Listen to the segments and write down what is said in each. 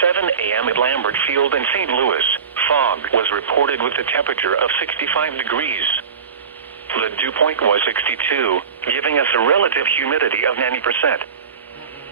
7 a.m. at Lambert Field in St. Louis, fog was reported with a temperature of 65 degrees. The dew point was 62, giving us a relative humidity of 90%.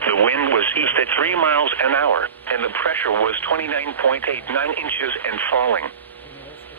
The wind was east at 3 miles an hour, and the pressure was 29.89 inches and falling.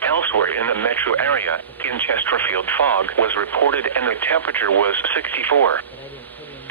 Elsewhere in the metro area, in Chesterfield, fog was reported and the temperature was 64.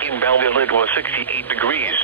In Belleville, it was 68 degrees.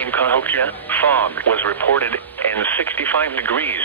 In Cahokia, fog was reported and 65 degrees.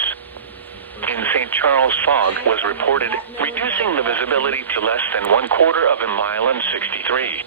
In St. Charles, fog was reported, reducing the visibility to less than 1/4 of a mile and 63.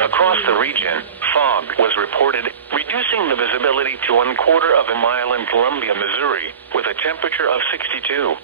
Across the region, fog was reported, reducing the visibility to 1/4 of a mile in Columbia, Missouri, with a temperature of 62.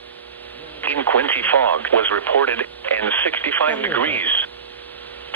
In Quincy, fog was reported and 65 degrees.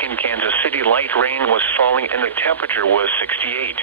In Kansas City, light rain was falling and the temperature was 68.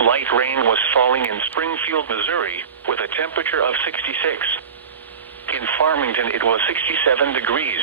Light rain was falling in Springfield, Missouri, with a temperature of 66. In Farmington, it was 67 degrees.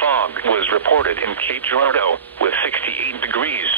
Fog was reported in Cape Girardeau with 68 degrees.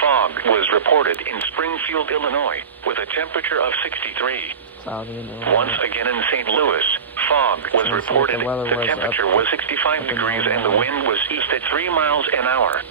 Fog was reported in Springfield, Illinois, with a temperature of 63. Once again in St. Louis, fog was reported. The temperature was 65 degrees and the wind was east at 3 miles an hour.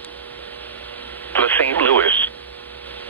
The St. Louis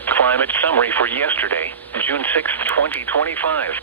climate summary for yesterday, June 6, 2025.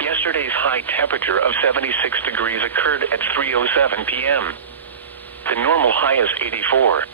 Yesterday's high temperature of 76 degrees occurred at 3:07 p.m. The normal high is 84.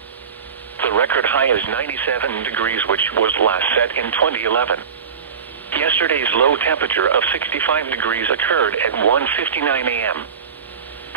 The record high is 97 degrees, which was last set in 2011. Yesterday's low temperature of 65 degrees occurred at 1:59 a.m.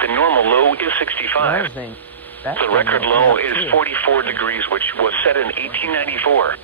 The normal low is 65. The record low is 44 degrees, which was set in 1894.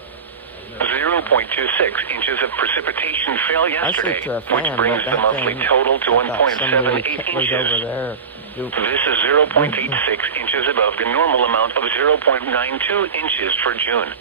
0.26 inches of precipitation fell yesterday, which brings the monthly total to 1.78 inches. This is 0.86 inches above the normal amount of 0.92 inches for June.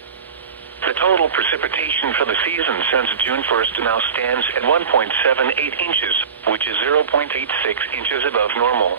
The total precipitation for the season since June 1st now stands at 1.78 inches, which is 0.86 inches above normal.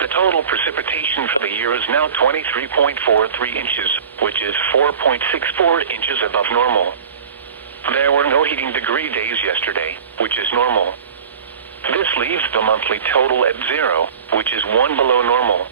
The total precipitation for the year is now 23.43 inches, which is 4.64 inches above normal. There were no heating degree days yesterday, which is normal. This leaves the monthly total at 0, which is 1 below normal.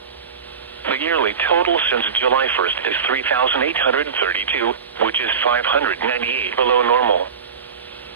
The yearly total since July 1st is 3,832, which is 598 below normal.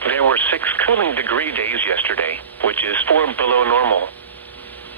There were 6 cooling degree days yesterday, which is 4 below normal.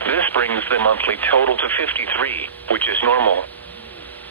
This brings the monthly total to 53, which is normal.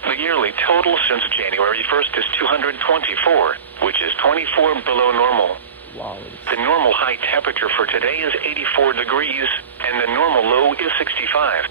The yearly total since January 1st is 224, which is 24 below normal. Wow. The normal high temperature for today is 84 degrees, and the normal low is 65.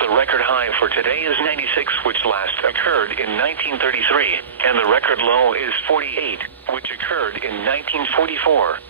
The record high for today is 96, which last occurred in 1933, and the record low is 48, which occurred in 1944.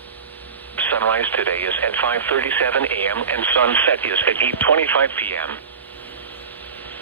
Sunrise today is at 5:37 a.m. and sunset is at 8:25 p.m.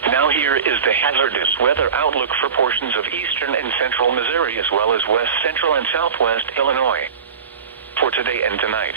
Now here is the hazardous weather outlook for portions of eastern and central Missouri as well as west central and southwest Illinois. For today and tonight,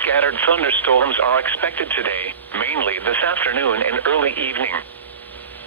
scattered thunderstorms are expected today, mainly this afternoon and early evening.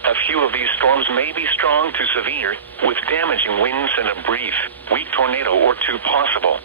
A few of these storms may be strong to severe, with damaging winds and a brief, weak tornado or two possible.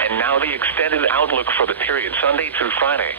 And now the extended outlook for the period Sunday through Friday.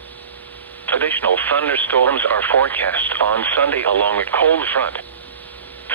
Additional thunderstorms are forecast on Sunday along a cold front.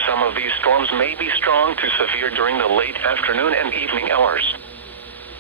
Some of these storms may be strong to severe during the late afternoon and evening hours.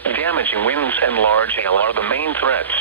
Damaging winds and large hail are the main threats.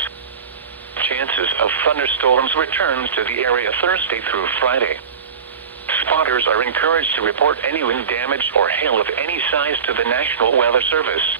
Chances of thunderstorms returns to the area Thursday through Friday. Spotters are encouraged to report any wind damage or hail of any size to the National Weather Service.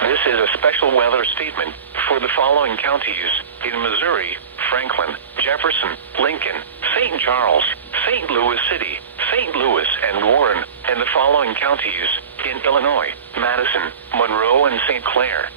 This is a special weather statement for the following counties in Missouri: Franklin, Jefferson, Lincoln, St. Charles, St. Louis City, St. Louis, and Warren, and the following counties in Illinois: Madison, Monroe, and St. Clair.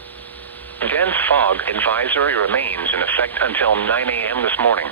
Dense fog advisory remains in effect until 9 a.m. this morning.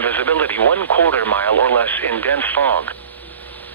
Visibility 1/4 mile or less in dense fog.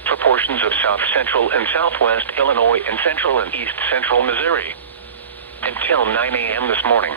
For portions of south central and southwest Illinois and central and east central Missouri. Until 9 a.m. this morning.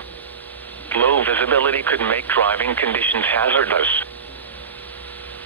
Low visibility could make driving conditions hazardous.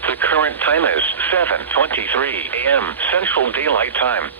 The current time is 7:23 a.m. Central Daylight Time.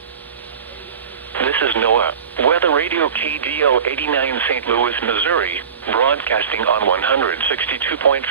This is NOAA Weather Radio KDO89 St. Louis, Missouri, broadcasting on 162.550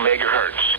megahertz.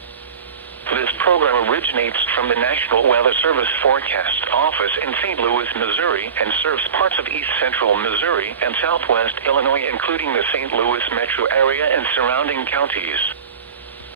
This program originates from the National Weather Service Forecast Office in St. Louis, Missouri, and serves parts of east central Missouri and southwest Illinois, including the St. Louis metro area and surrounding counties.